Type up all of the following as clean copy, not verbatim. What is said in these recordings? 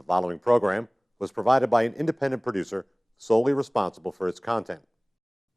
The following program was provided by an independent producer solely responsible for its content.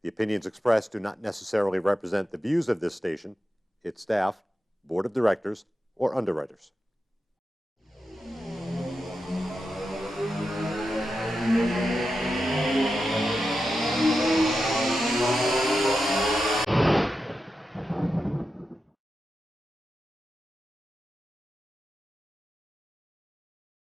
The opinions expressed do not necessarily represent the views of this station, its staff, board of directors, or underwriters.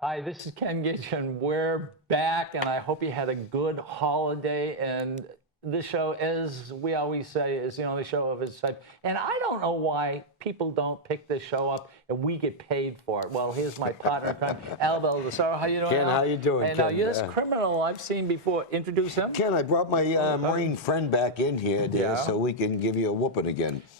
Hi, this is Ken Gidge, and we're back, and I hope you had a good holiday. And this show, as we always say, is the only show of its type. And I don't know why people don't pick this show up and we get paid for it. Well, here's my partner in crime, Al Baldessaro. How you doing, Ken, Al? how you doing, And Ken? this criminal I've seen before. Introduce him. Ken, I brought my Marine friend back in here so we can give you a whooping again.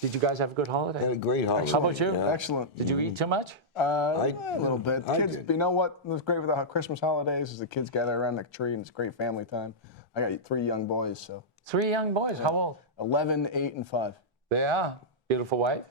Did you guys have a good holiday? Had a great holiday. How about you? Yeah. Excellent. Did you eat too much? A little bit. Kids, did. you know what was great with the Christmas holidays is the kids gather around the tree and it's great family time. I got 3 young boys, so. 3 young boys. How old? 11, 8, and 5. They are. Beautiful wife?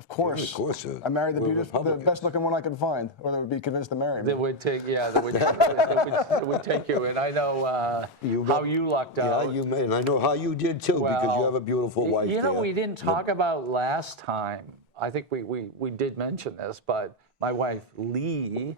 Of course. Yeah, of course. I married the Republicans. best looking one I could find, or they would be convinced to marry me. They would take, yeah, they would, they would take you. And I know how you lucked out. Yeah, you may, and I know how you did too, because you have a beautiful wife. You know, there. we didn't talk about last time. I think we did mention this, but my wife, Lee,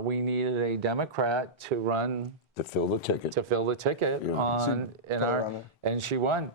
we needed a Democrat to run. To fill the ticket. To fill the ticket and she won.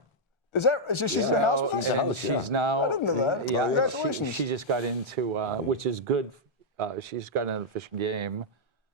Is she's in the house with us? And she's now. I didn't know that. Yeah, Congratulations. she just got into, which is good. She's got into the fishing game.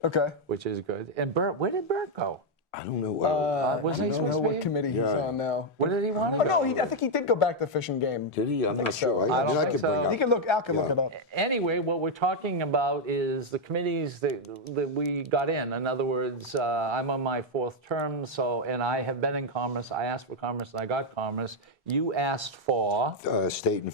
Okay. Which is good. And Bert, where did Bert go? I don't know. Was he I don't supposed know to what be? committee he's on now. What did he want? Oh, no, I think he did go back to the fishing game. Did he? I'm not sure. I don't I think could bring so. up. He can look, Al can look it up. Anyway, what we're talking about is the committees that we got in. In other words, I'm on my 4th term, and I have been in Commerce. I asked for Commerce, and I got Commerce. You asked for State and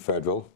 federal.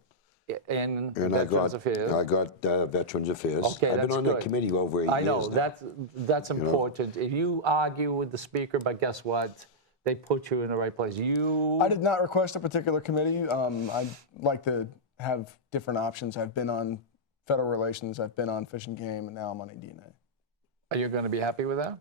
And Veterans Affairs. I got Veterans Affairs. Okay, I've been that's on good. that committee over 8 years. I know now. that's important. If you argue with the speaker, but guess what? They put you in the right place. I did not request a particular committee. I'd like to have different options. I've been on federal relations, I've been on fish and game, and now I'm on AD&A. Are you going to be happy with that?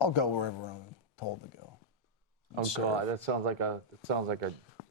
I'll go wherever I'm told to go. Oh God, that sounds like a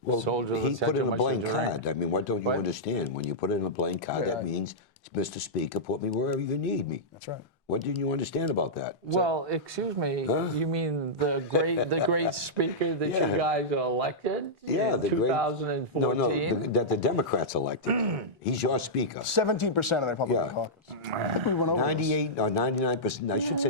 Well, soldier. he that's put had in too a much blank to drink. card. I mean, what don't you What? understand? When you put in a blank card, that means, Mr. Speaker, put me wherever you need me. That's right. What didn't you understand about that? Well, excuse me. You mean the great speaker that you guys elected Yeah, in the great. 2014? No, that the Democrats elected. He's your speaker. 17% of the Republican Yeah. caucus. I think we went over 98 or 99%. I should say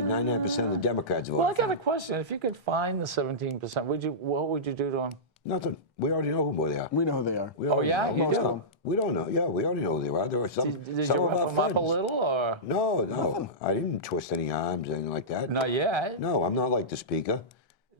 99% of the Democrats voted. Well, I for got a him. question. If you could find the 17%, what would you do to them? Nothing. We already know who they are. We know who they are. We already yeah? know. You Most do? of them. We don't know. Yeah, we already know who they are. There are some. Did some you of rough our them friends. up a little, or No. I didn't twist any arms or anything like that. not yet? No, I'm not like the speaker.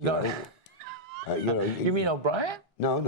No. You mean O'Brien? No,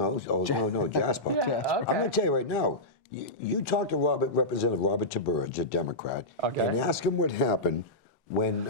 Jasper. Yeah, okay. I'm going to tell you right now. You talk to Representative Robert Taburge, a Democrat, Okay. and ask him what happened when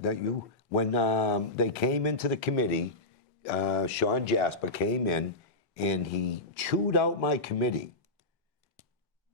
they came into the committee. Sean Jasper came in and he chewed out my committee.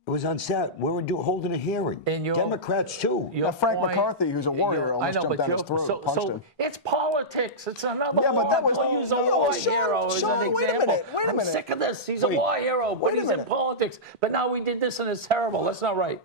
It was on set. We were holding a hearing. And Democrats too. Your Frank point- McCarthy, who's a warrior, almost jumped down his throat and punched him. It's politics. It's another Yeah, but war. that was- Don't use a no, war Sean, hero as Sean, an wait a example. minute, wait a I'm minute. sick of this. He's a Wait. war hero, but Wait a he's in minute. politics. But now we did this and it's terrible. That's not right.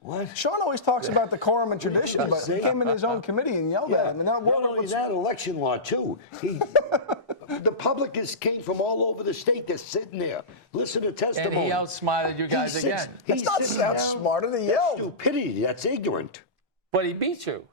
What? Sean always talks about decorum and tradition, but he came in his own committee and yelled at him. And now Not only that, election law too. The public came from all over the state. They're sitting there. Listen to testimony. And he outsmarted you guys again. It's not outsmarted. He That's yelled. stupidity. That's ignorant. But he beat you.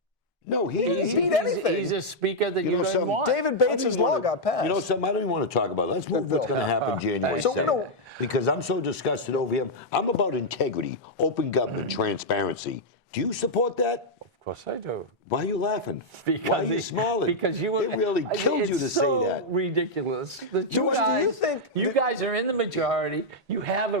No, he beat anything. He's a speaker that you don't want. David Bates' law got passed. You know something? I don't even want to talk about it. Let's move what's going to happen January 2nd. Because I'm so disgusted over him. I'm about integrity, open government, transparency. Do you support that? Of course I do. Why are you laughing? Because Why are you smiling? Because you it really killed you to say that. It's so ridiculous. That George, do you think you guys are in the majority? You have a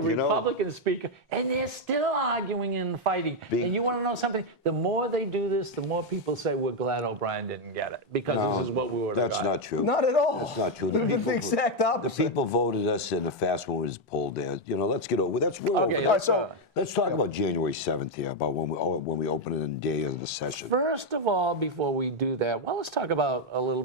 Republican speaker, and they're still arguing and fighting. And you want to know something? The more they do this, the more people say we're glad O'Brien didn't get it because this is what we would have got. That's not true. Not at all. That's not true. The exact opposite. The people voted us, and the fast one was pulled there. You know, let's get over. We're over Okay, that. Let's talk about January 7th here, about when we open it in the day of the session. First of all, before we do that, well, let's talk about a little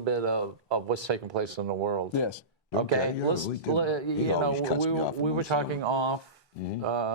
bit of what's taking place in the world. Yes. Okay. Yeah, Let's, we were talking off,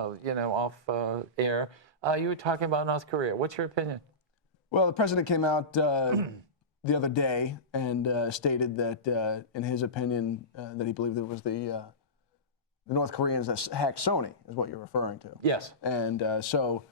off air. You were talking about North Korea. What's your opinion? Well, the president came out the other day and stated that, in his opinion, that he believed it was the North Koreans that hacked Sony, is what you're referring to. Yes. And so,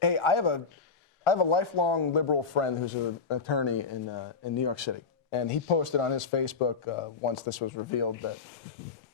hey, I have a lifelong liberal friend who's an attorney in New York City, and he posted on his Facebook once this was revealed that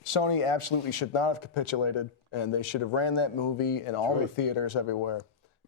Sony absolutely should not have capitulated, and they should have ran that movie in all the theaters everywhere.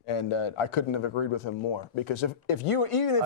And I couldn't have agreed with him more, because even if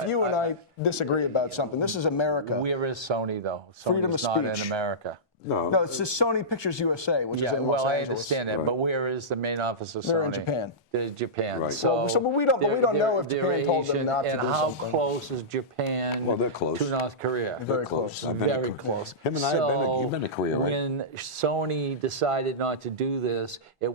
you and I disagree about something, this is America. Where is Sony though? Freedom Sony's of not speech. in America. No, No, it's just Sony Pictures USA, which is in Los well, I Angeles. understand that, but where is the main office of Sony? They're in Japan. They're Japan. Right. So, But we don't know if they're Japan told them Asian, not to and do how something. close is Japan they're close. to North Korea? Very close. I've been to Very Korea. close. Him and I have been you've been to Korea, right? When Sony decided not to do this, it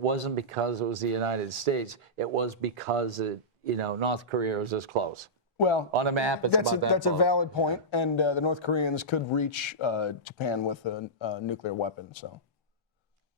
wasn't because it was the United States. It was because North Korea was this close. Well, On a map, it's about that that's a close. valid point, and the North Koreans could reach Japan with a nuclear weapon. So,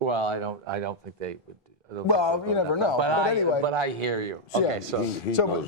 Well, I don't think they would. well, you never know. But anyway, But I hear you. Okay, yeah. so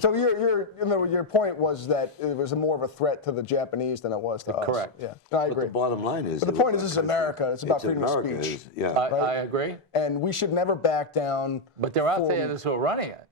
So your point was that it was more of a threat to the Japanese than it was to us. Correct. Yeah, I But agree. the bottom line is. But the point is, this is America. It's about freedom of America speech. I agree. And we should never back down. But there are theaters who are running it.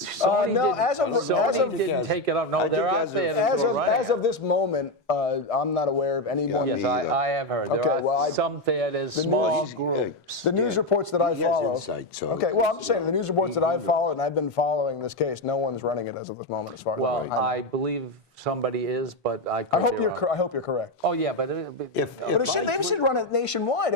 Sony no, Sony didn't take it up. No, there are theaters who are running as of this moment, I'm not aware of anyone. Yes, I have heard. There are some theaters, small groups. The news reports that I follow. Insight, so Okay, well, I'm just saying the news reports that I've followed, and I've been following this case. No one's running it as of this moment, as far as Well, I know. I believe somebody is, but I could be wrong. I hope you're correct. Oh yeah, but But they should run it nationwide.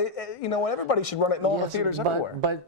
Everybody should run it in all the theaters everywhere. But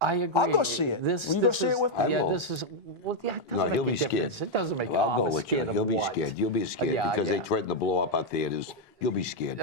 I agree. I'll go see it. Will you go see it with me? Yeah, this is. Well, yeah, it doesn't No, make he'll a be difference. scared. It doesn't make. I'll go I'm with you. scared of He'll be what? scared. You'll be scared Yeah, because they yeah. threatened to blow up our theaters. You'll be scared.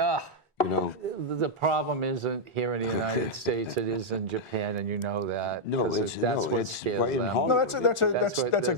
You know. The problem isn't here in the United States. It is in Japan, and you know that. No, 'cause it's that's what it's scares right in them. Hollywood. No, that's a good what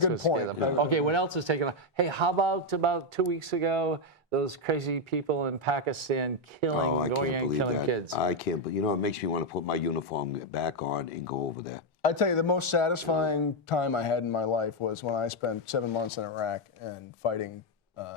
scares point. them. Okay, what else is taking on? Hey, how about 2 weeks ago? Those crazy people in Pakistan Oh, I going can't and believe killing that. kids. I can't believe. It makes me want to put my uniform back on and go over there. I tell you, the most satisfying time I had in my life was when I spent 7 months in Iraq and fighting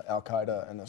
Al Qaeda and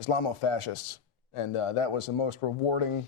Islamo-fascists, and that was the most rewarding.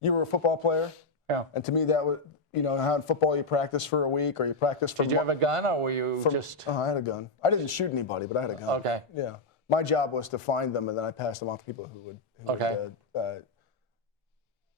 You were a football player, Yeah. and to me that was, how in football you practice for a week or you practice for. Did you have a gun, or were you just? I had a gun. I didn't shoot anybody, but I had a gun. Okay. Yeah. My job was to find them, and then I passed them on to people who would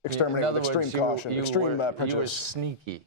exterminate In other with extreme words, caution, extreme you were prejudice. sneaky.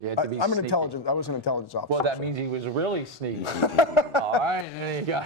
You had to be I sneaky. was an intelligence officer. Well, that means he was really sneaky. All right, there you go.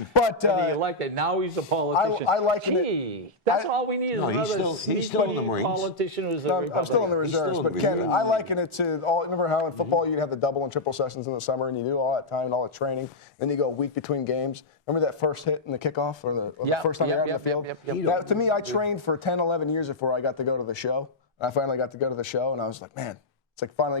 But Whether you like that, now he's a politician. I liken it- Gee, that's all we need. No, is he's another still in the sneaky Marines. politician who's a I'm still in the Republican. He's still reserves, in but the Ken, reserves. I liken it to all. Remember how in football you'd have the double and triple sessions in the summer, and you do all that time and all that training, then you go a week between games. Remember that first hit in the kickoff or the Yep, first time yep, you're out yep, on the field? yep. That, to me, I trained for 10, 11 years before I got to go to the show. And I finally got to go to the show, and I was like, man, it's like finally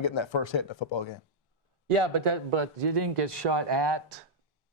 getting that first hit in a football game. Yeah, but you didn't get shot at.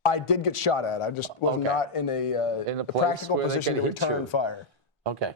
I did get shot at. I just was Okay. not in a place practical where they position to could hit return you. fire. Okay.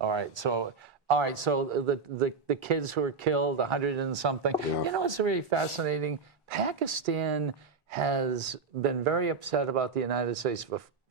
All right. So the kids who were killed, 100 and something. Yeah. You know, it's really fascinating. Pakistan has been very upset about the United States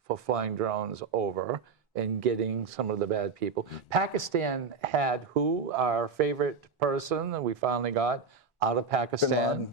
for flying drones over and getting some of the bad people. Pakistan had our favorite person that we finally got out of Pakistan.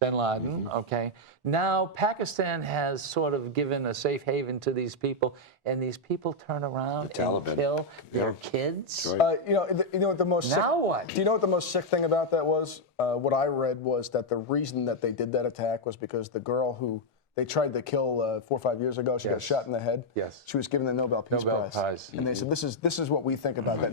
Bin Laden, okay. Now Pakistan has sort of given a safe haven to these people, and these people turn around and kill their kids. Right. You know what the most sick, what? Do you know what the most sick thing about that was? What I read was that the reason that they did that attack was because the girl who they tried to kill 4 or 5 years ago, she got shot in the head. Yes. She was given the Nobel Peace Prize. And they said, this is what we think about that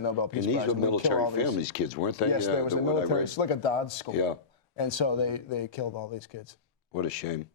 Nobel Peace And these Prize. were military families, kids, weren't they? Yes, there was a military. It's like a Dodge school. Yeah. And so they killed all these kids. What a shame.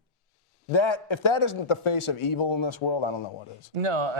If that isn't the face of evil in this world, I don't know what is. No,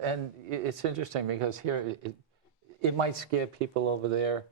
and it's interesting because here it might scare people over there,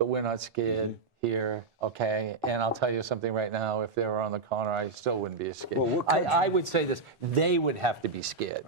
but we're not scared here, okay? And I'll tell you something right now, if they were on the corner, I still wouldn't be scared. Well, I would say this, they would have to be scared.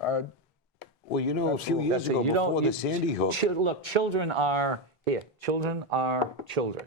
Well, you know, a few years ago, before the Sandy Hook. Look, children are here. Children are children.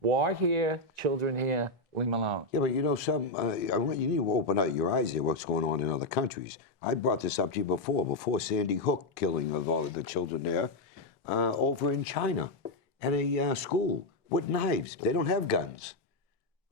War here, children here, leave them alone. Yeah, but you know, you need to open up your eyes here, what's going on in other countries. I brought this up to you before Sandy Hook killing of all of the children there, over in China at a school with knives. They don't have guns.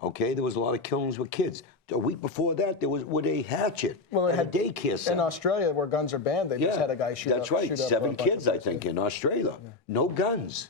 Okay, there was a lot of killings with kids. A week before that, there was with a hatchet at a daycare center. In Australia, where guns are banned, they just had a guy shoot up. That's right, shoot up 7 kids, I think, in Australia. No guns.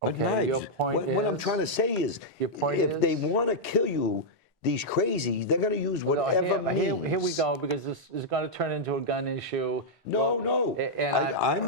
But Okay, knives. your point What I'm is- trying to say is, Your point if is- they want to kill you, these crazies, they're going to use whatever means. Here we go, because this is going to turn into a gun issue. No. And I'm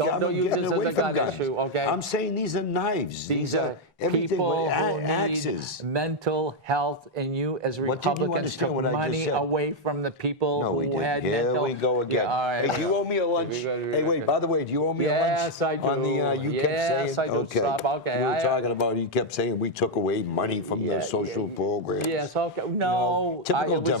don't use getting this away as a from gun guns. issue, okay? I'm saying these are knives. These are everything people with who axes. need mental health, and you as But did you Republicans understand took what I just money said? away from the people No, we who didn't. had Here mental. we go again. Yeah, all right. Hey, do you owe me a lunch? Hey, wait, by the way, do you owe me a lunch? Yes, I do. On the, you kept Yes, saying, I do. okay. Stop. Okay, We were I- talking about, you kept saying we took away money from the social programs. Yes, okay. No, typical it was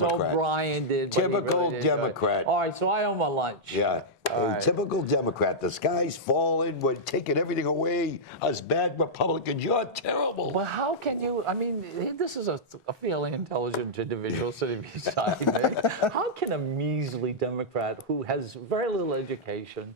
Democrat. O'Brien did. what he Typical really did good. Democrat. All right, so I owe my lunch. Yeah, All a right. typical Democrat. The sky's falling. We're taking everything away. Us bad Republicans, you're terrible. Well, how can you? I mean, this is a fairly intelligent individual sitting beside me. How can a measly Democrat who has very little education,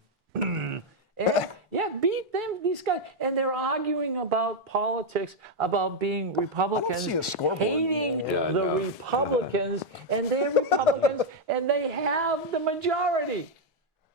beat them? These guys, and they're arguing about politics, about being Republicans, see a scoreboard. hating Yeah, I the know. Republicans, and they're Republicans, and they have the majority.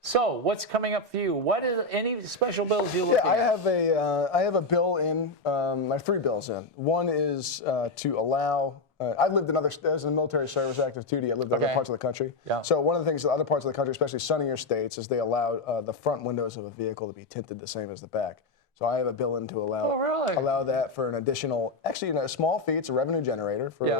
So, what's coming up for you? What is any special bills you looking Yeah, at? I have a bill in. I have 3 bills in. One is to allow. I've lived in as a military service active duty. I lived in other Okay. parts of the country. Yeah. So one of the things in other parts of the country, especially sunnier states, is they allow the front windows of a vehicle to be tinted the same as the back. So I have a bill in to allow Oh, really? allow that for an additional, actually a small fee. It's a revenue generator for Yeah.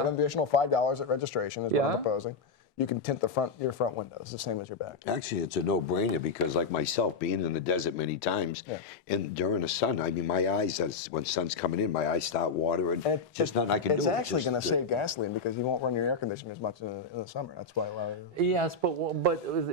an additional $5 at registration is what I'm Yeah. proposing. You can tint your front windows the same as your back. Actually, it's a no-brainer because, like myself, being in the desert many times, and during the sun, I mean, my eyes, when sun's coming in, my eyes start watering. Just nothing I can do. It's actually going to Just, save gasoline because you won't run your air conditioner as much in the summer. That's why a lot of. Yes, but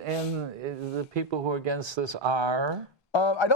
and the people who are against this are. I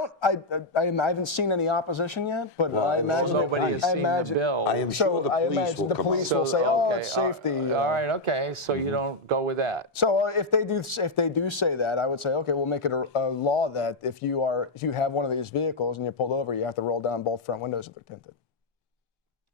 haven't seen any opposition yet, but I imagine nobody has seen the bill. I am sure the I police imagine will the come police out. will say, "Oh, it's safety." All right, okay. So you don't go with that. So if they do say that, I would say, okay, we'll make it a law that if you have one of these vehicles and you're pulled over, you have to roll down both front windows if they're tinted.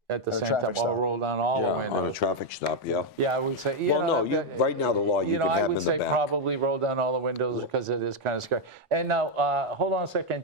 At the At a same traffic time, stop. I'll roll down all the Yeah, windows. on a traffic stop, yeah. Yeah, I would say. Well, no, right now the law, you can I have would them in the say back. probably roll down all the windows because it is kind of scary. And now, hold on a second.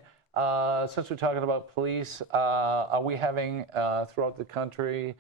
Since we're talking about police, are we having throughout the country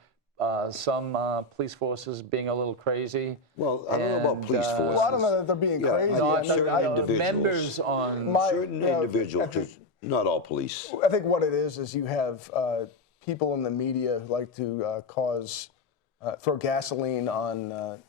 some police forces being a little crazy? Well, I don't know about And, police forces. Well, I don't know that they're being Yeah, crazy. not I mean, certain individuals. Members on. Certain individuals, just not all police. I think what it is you have people in the media who like to throw gasoline on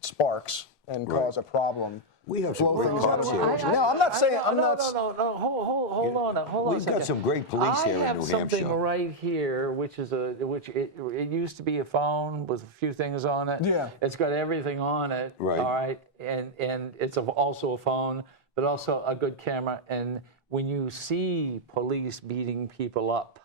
sparks and cause a problem. We have some Blow great things out of cops here. proportion. No, I'm not saying. I'm not. No. Hold on a We've got second. some great police here in New I have something Hampshire. right here, which it used to be a phone with a few things on it. Yeah. It's got everything on it. Right. All right, and it's also a phone, but also a good camera. And when you see police beating people up,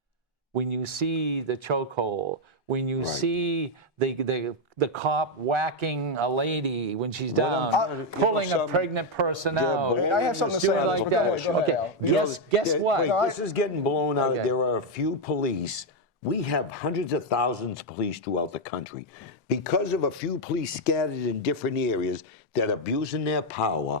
when you see the chokehold, when you see the cop whacking a lady when she's down, pulling a pregnant person out. I have something to say doing on this, like but go that. ahead, Okay, Al. guess what? Wait, this is getting blown out. Okay. There are a few police. We have hundreds of thousands of police throughout the country. Because of a few police scattered in different areas that are abusing their power,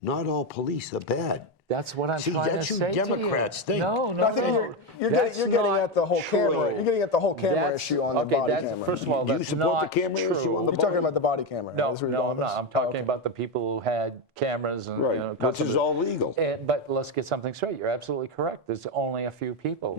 not all police are bad. That's what I'm trying that's to you say Democrats to you. think. No, I think you're getting at the whole camera. You're getting at the whole camera That's- issue on the okay, body that's, camera. first of all, Do you that's support the not camera true. issue on the You're talking about the body camera. No, That's where you're no, going I'm with not. this? I'm talking Okay. about the people who had cameras and Right, you know, which customers. is all legal. But let's get something straight. You're absolutely correct. There's only a few people,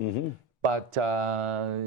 but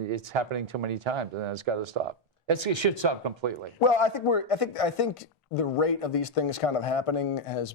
it's happening too many times, and it's got to stop. It should stop completely. Well, I think the rate of these things kind of happening has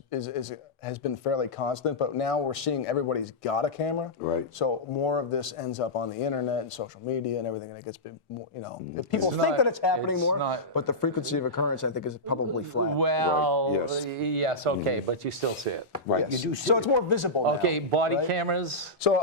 been fairly constant, but now we're seeing everybody's got a camera. Right. So more of this ends up on the internet and social media and everything, and it gets more, if people It's think not- that it's happening it's more, not- but the frequency of occurrence I think is probably flat. Well, Right, yes. yes, okay, but you still see it. Right, Yes. you do see So it. it's more visible now. Okay, body right? cameras. So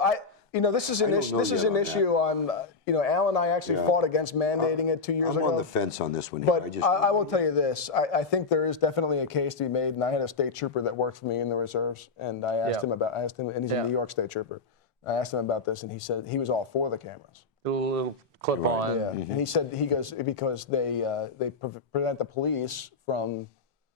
this is an I don't issue. know This is yet an on issue on. Al and I actually Yeah. fought against mandating it 2 years I'm ago. on the fence on this one here. But I will tell you this. I think there is definitely a case to be made, and I had a state trooper that worked for me in the reserves, and I asked him, and he's a New York state trooper. I asked him about this, and he said he was all for the cameras. A little clip on. Yeah, and he said because they prevent the police from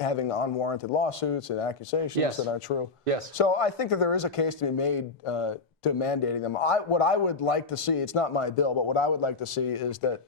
having unwarranted lawsuits and accusations Yes. that aren't true. Yes. So I think that there is a case to be made to mandating them. What I would like to see, it's not my bill, but what I would like to see is that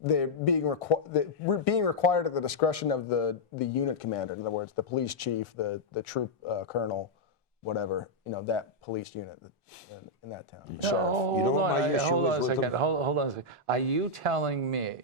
they're being required at the discretion of the unit commander. In other words, the police chief, the troop colonel, whatever, that police unit in that town. The sheriff. You know what my issue Hold on is a with second. them? Hold on a second. Are you telling me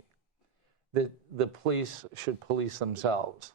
that the police should police themselves?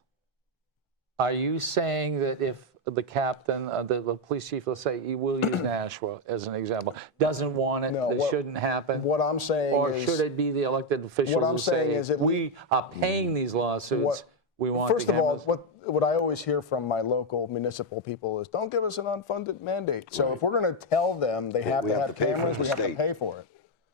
Are you saying that if the captain, the police chief, let's say, we'll use Nashua as an example, doesn't want it, No, this shouldn't happen? What I'm saying Or is, should it be the elected officials What I'm who saying say, is that we are paying these lawsuits, we want first the of all, cameras? what I always hear from my local municipal people is, don't give us an unfunded mandate. So if we're going to tell them they have we to have have to pay for cameras, the we have to state. pay for it.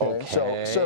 Okay, So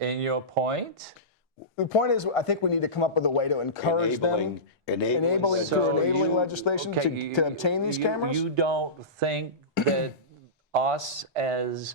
and your point? the point is, I think we need to come up with a way to encourage them, Enabling through enabling legislation to obtain these cameras. You don't think that us as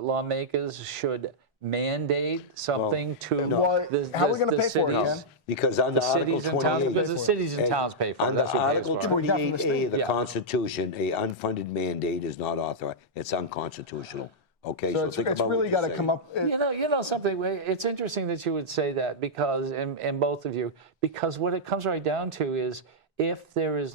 lawmakers should mandate something to Well, how are we gonna the pay for it, cities? Ken? Because under The Article cities and towns, 28, because the cities and towns pay for it. under That's who pays Article for it. 28A of the Yeah. Constitution, a unfunded mandate is not authorized. It's unconstitutional. Okay, So think it's about really what got you're to saying. come up. You know something. It's interesting that you would say that because, and both of you, because what it comes right down to is if there is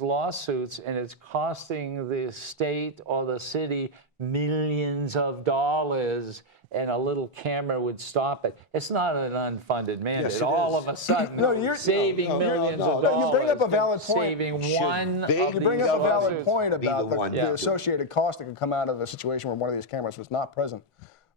lawsuits and it's costing the state or the city millions of dollars, and a little camera would stop it. It's not an unfunded mandate. Yes, it All is. of a sudden, No, you're- saving no, millions no, of no, dollars. you bring up a valid point. Saving Should one big of You these bring up a valid lawsuits. point Be the about one the to do it. associated cost that could come out of a situation where one of these cameras was not present.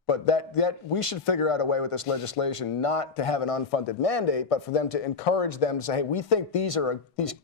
But that we should figure out a way with this legislation not to have an unfunded mandate, but for them to encourage them to say, hey, we think these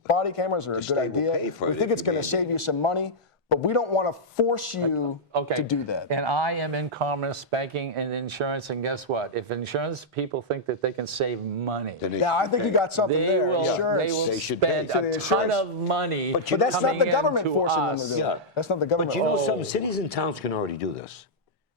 body cameras are a good state will idea. pay for We it think if it's you going to mandate save you some money, but we don't want to force you to do that. And I am in commerce, banking, and insurance, and guess what? If insurance people think that they can save money, Then they Yeah, I should think you pay. got something they there. will, they Insurance. will They should spend pay. a ton Insurance. of money But But that's not coming the government into forcing them us. to do Yeah. it. That's not the government. But you know, Oh. some cities and towns can already do this.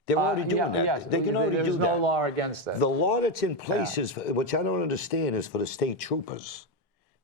They're already doing that. Yes, They can already there's do that. no law against that. The law that's in place is, which I don't understand, is for the state troopers.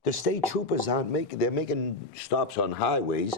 The state troopers they're making stops on highways,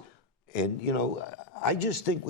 and I just think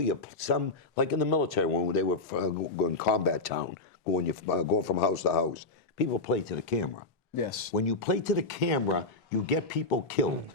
like in the military when they were going combat town, going from house to house, people play to the camera. Yes. When you play to the camera, you get people killed.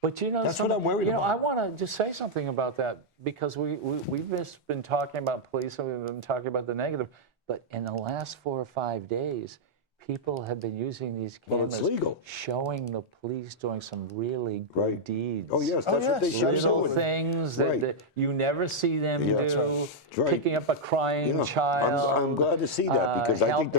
But That's what I'm worried about. I want to just say something about that because we've just been talking about police and we've been talking about the negative, but in the last 4 or 5 days, people have been using these Well, cameras, it's legal. showing the police doing some really good Right. deeds. Oh yes, that's what they yes, should be Little doing. things Right. that you never see them Yeah, do, that's right. That's right. picking up a crying Yeah, child. I'm glad to see that because I think the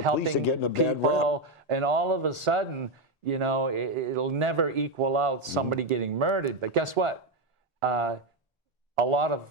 police are helping getting a bad rap. people, and all of a sudden, it'll never equal out somebody getting murdered. But guess what? A lot of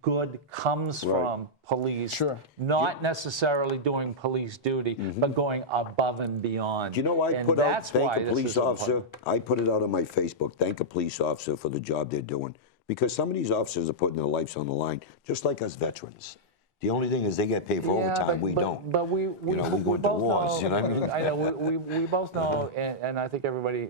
good comes from police, not necessarily doing police duty, but going above and beyond. Do you know, I and put out, that's thank why a this police is officer, important. I put it out on my Facebook, thank a police officer for the job they're doing. Because some of these officers are putting their lives on the line, just like us veterans. The only thing is they get paid for overtime, we don't. But we we go into both wars, know, you know what I mean? I know, we both know, and I think everybody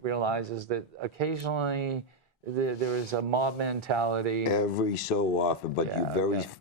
realizes that occasionally there is a mob mentality. Every so often, but you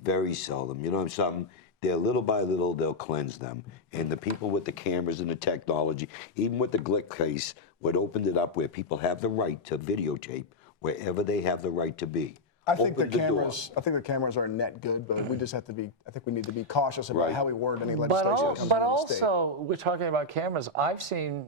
very seldom. You know something? They're little by little, they'll cleanse them. And the people with the cameras and the technology, even with the Glick case, what opened it up where people have the right to videotape wherever they have the right to be. I think the cameras are net good, but we just have to be. I think we need to be cautious about how we word any legislation that comes into the state. But also, we're talking about cameras. I've seen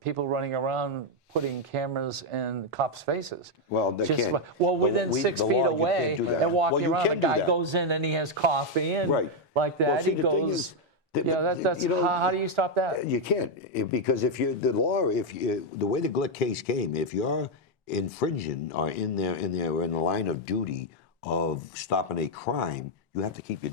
people running around putting cameras in cops' faces. Well, they can't. Well, within 6 feet away and walking around. The guy goes in and he has coffee and like that. Well, see, he the goes. thing is, How do you stop that? You can't, because if you're the law, the way the Glick case came, if you're infringing or in the line of duty of stopping a crime, you have to keep your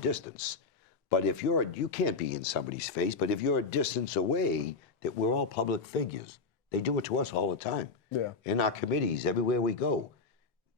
distance. But if you can't be in somebody's face, but if you're a distance away, that we're all public figures. They do it to us all the time. Yeah. In our committees, everywhere we go.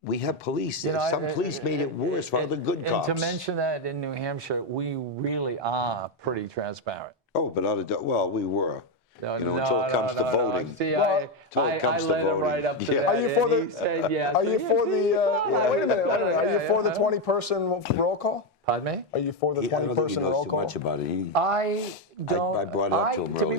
We have police. Some police made it worse for other good cops. And to mention that in New Hampshire, we really are pretty transparent. Oh, but well, we were. Until it comes to voting. See, I led him right up to that. Are you for the? Said yes. Are you for the? Wait a minute. Are you for the 20-person roll call? Pardon me? Are you for the 20-person roll call? Too much about it. I don't. I brought it up to him To be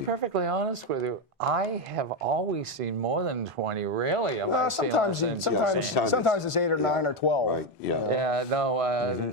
perfectly honest with you, I have always seen more than 20. Really, sometimes it's 8 or 9 or 12. Right. Yeah. Yeah. No.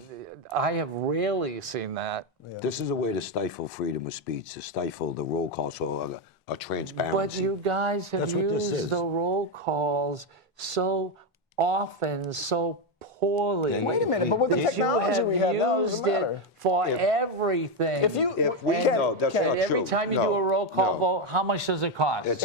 I have rarely seen that. Yeah. This is a way to stifle freedom of speech, to stifle the roll call, so a transparency. But you guys have used the roll calls so often, so poorly. Wait a minute, but with the technology we have now, it doesn't matter. For everything. That's not every true. time you do a roll call vote, how much does it cost? That's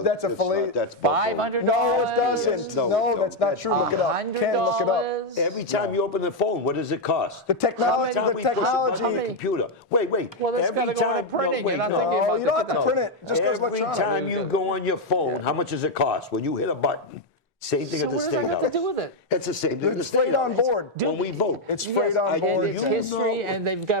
a fillet. That's $500. No, it doesn't. No, that's not true. Look it up. Ken, look it up. Every time you open the phone, what does it cost? The technology. On the computer. Wait. Well, that's got to go to printing. You're not thinking about you don't have to print it. Just goes every electronic. time you go on your phone, how much does it cost when you hit a button? Same thing at the State House. What does that have to do with it? It's the same thing at the State Straight on board. When we vote. It's straight on board. And it's history, and they've got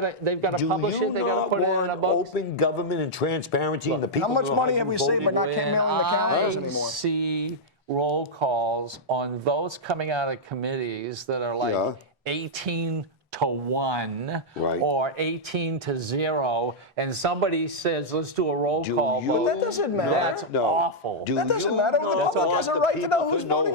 to publish it. They've got to put it in a book. Open government and transparency, and the people. How much money have we saved by not mailing the calendars anymore? I see roll calls on votes coming out of committees that are like 18 to 1 or 18 to 0, and somebody says, let's do a roll call vote. But that doesn't matter. That's awful. That doesn't matter. The public has a right to know who's voting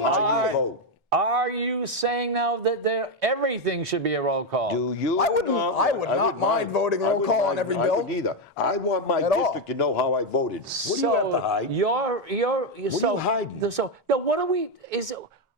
how you vote. Are you saying now that everything should be a roll call? Do you? I would not mind voting roll call on every bill. I wouldn't either. I want my district to know how I voted. What do you have to hide? What are you hiding? What are we?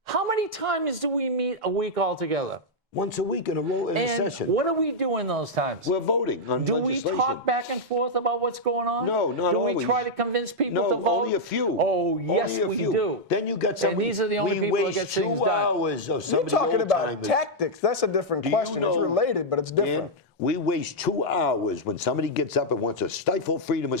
How many times do we meet a week all together? Once a week in a session. What do we do in those times? We're voting on legislation. Do we talk back and forth about what's going on? No, not always. Do we try to convince people to vote? No, only a few. Oh, yes, we do. Then you got some. And these are the only people that get things done. 2 hours of somebody. You're talking about tactics. That's a different question. It's related, but it's different. We waste 2 hours when somebody gets up and wants to stifle freedom of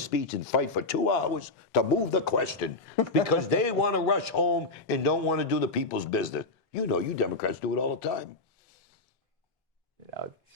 speech and fight for 2 hours to move the question because they want to rush home and don't want to do the people's business. You Democrats do it all the time.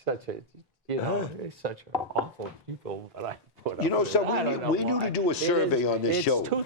It's such awful people that I put up. So we need to do a survey on this show. Do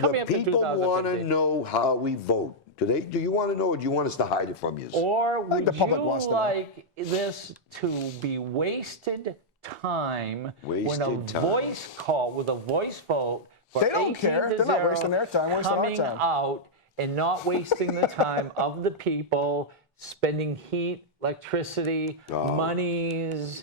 the people want to know how we vote? Do you want to know, or do you want us to hide it from you? Or would you like this to be wasted time when a voice call with a voice vote? They don't care. They're not wasting their time. Wasting our time. Coming out and not wasting the time of the people spending heat, electricity, monies.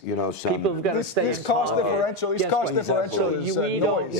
People have got to stay. These cost differential. These cost differential is noise.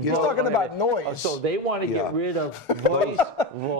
He's talking about noise. So they want to get rid of voice.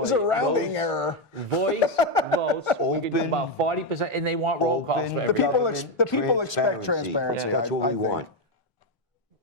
It's a rounding error. Voice votes. We could do about 40%, and they want roll calls. The people expect transparency. That's what we want.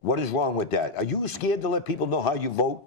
What is wrong with that? Are you scared to let people know how you vote?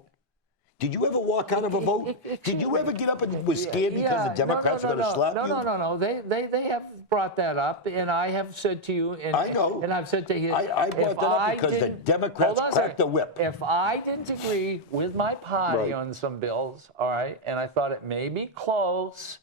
Did you ever walk out of a vote? Did you ever get up and was scared because the Democrats were going to slap you? No. They have brought that up, and I have said to you, and I know. and I've said to you, I brought that up because the Democrats hold on a cracked the second. whip. If I didn't agree with my party Right. on some bills, all right, and I thought it may be close,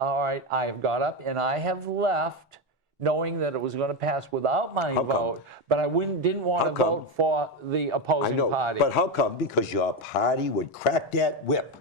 all right, I have got up and I have left, knowing that it was going to pass without my How come? vote, but I didn't want How to come? vote for the opposing I know, party. but how come? Because your party would crack that whip.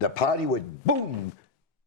The party would boom.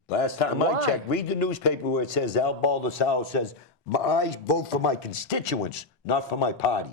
Last time I Why? checked, read the newspaper where it says Al Baldessaro says, I vote for my constituents, not for my party.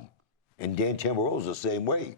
And Dan Tamburello's the same way.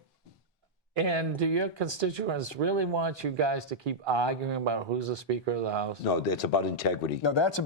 And do your constituents really want you guys to keep arguing about who's the Speaker of the House? No, it's about integrity. No, that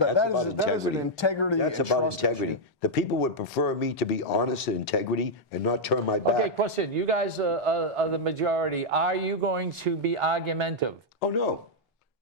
is an integrity That's and about trust integrity. issue. The people would prefer me to be honest and integrity and not turn my back. Okay, question. You guys are the majority. Are you going to be argumentative? Oh, no.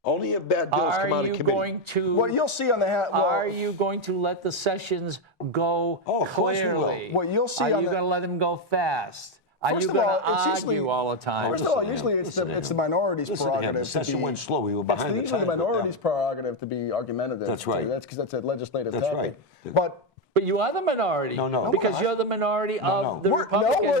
Only if bad bills come out Are of you committee. going to? What you'll see on the Are you going to let the sessions go Oh, of course we will. clearly? What you'll see Are on you the- going to let them go fast? Are First you of going all, to it's argue usually- all the time? First of all, Listen to usually him. it's Listen to it's him. the minority's Listen to him. prerogative. The session went slow. We were It's behind the usually the times with that. minority's prerogative to be argumentative. That's right. That's because that's a legislative That's tactic. right. But But you are the minority. No, no. Because No, you're the minority No, of no. the Republicans. we're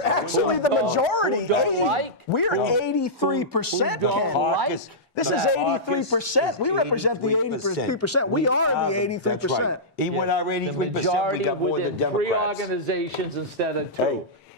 actually the majority. Who don't like. We're 83%, who don't Ken. like This The is caucus 83%. We is represent the 83%. We are the 83%. That's right. Even with our the 83%, we majority got more than within three Democrats. organizations instead of Hey,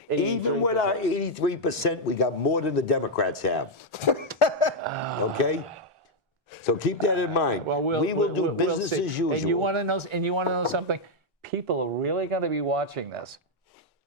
two. even with our 83%, we got more than the Democrats have. Okay? So keep that in mind. Well, we will do we'll business see. as usual. And you want to know? And you want to know something? People are really going to be watching this.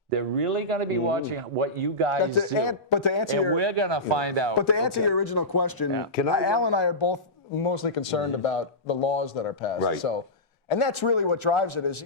They're really going to be watching what you guys do. But to answer and your, we're going to find out. But to answer your original question, Can I- Al and I are both mostly concerned about the laws that are passed. Right. So, and that's really what drives it. Is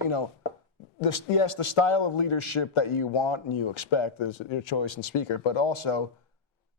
yes, the style of leadership that you want and you expect is your choice in speaker, but also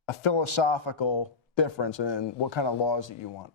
a philosophical difference in what kind of laws that you want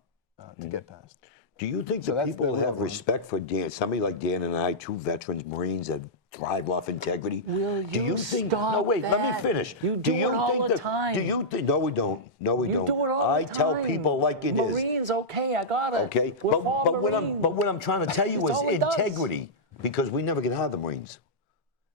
to get passed. Do you think So that that's people the real have one. respect for Dan, somebody like Dan and I, two veterans Marines that thrive off integrity? Will do you you think? stop No, wait. Let me that? finish. You do do you it all think the that, time. Do you think? No, we don't. No, we You don't. do it all I the tell time. people like it is. Marines, okay, I got it. Okay, We're all but Marines. what I'm trying to tell you That's is all it does. integrity, because we never get out of the Marines.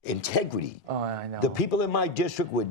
Integrity. Oh, I know. The people in my district would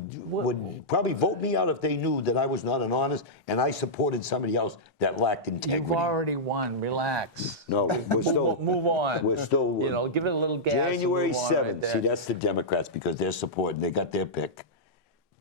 probably vote me out if they knew that I was not an honest and I supported somebody else that lacked integrity. You've already won. Relax. No, we're still Move on. We're still give it a little gas. and January move on right 7th. there. See, that's the Democrats because they're supporting. They got their pick.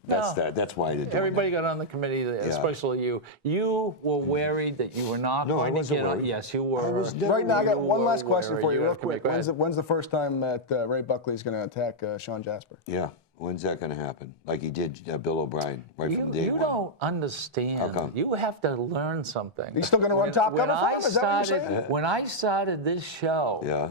That's No. that. That's why they're doing Everybody that. got on the committee, especially you. You were worried that you were not No, I going to wasn't get on. worried. Yes, you were. I was never Right now, I got You one were last question for worried. you, You real got to commit. quick. Go ahead. When's the first time that Ray Buckley's going to attack Sean Jasper? Yeah. When's that going to happen? Like he did Bill O'Brien right from day You one. don't understand. How come? You have to learn something. You still going to run Top Gun for him? Is that what you're saying? When I started this show, Yeah.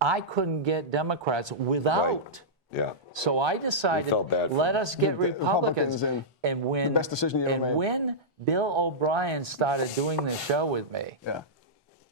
I couldn't get Democrats without. Yeah. So I decided, felt bad for let him. us get The Republicans. Republicans And when the best decision you ever and made. when Bill O'Brien started doing the show with me, Yeah.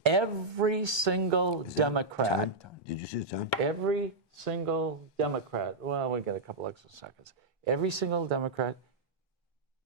every single Democrat, Time? Did you see the time? every single Democrat, well, we got a couple extra seconds. Every single Democrat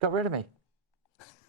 got rid of me.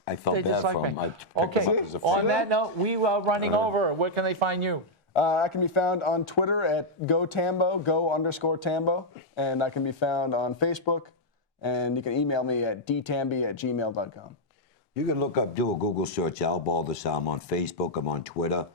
I felt They bad dislike for me. him. I picked Okay, him up as a on friend. that note, we are running over. Where can they find you? I can be found on Twitter at GoTambo, go_Tambo, and I can be found on Facebook, and you can email me at dtamby@gmail.com. You can look up, do a Google search, Al Baldessaro. I'm on Facebook, I'm on Twitter,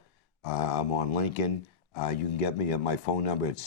I'm on LinkedIn. You can get me at my phone number at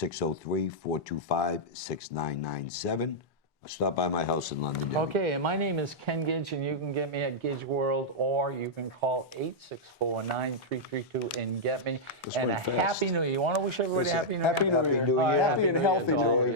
603-425-6997. Stop by my house in Londonderry. Okay, and my name is Ken Gidge, and you can get me at Gidge World, or you can call 864-9332 and get me. And a went fast. Happy New Year. You want to wish everybody a Happy New Year? Happy New Happy Year. New Year. Happy and healthy to all New of Year.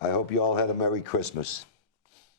you. I hope you all had a Merry Christmas.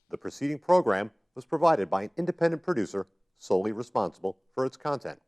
The preceding program was provided by an independent producer solely responsible for its content.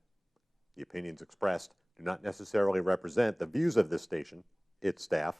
The opinions expressed do not necessarily represent the views of this station, its staff,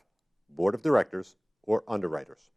board of directors, or underwriters.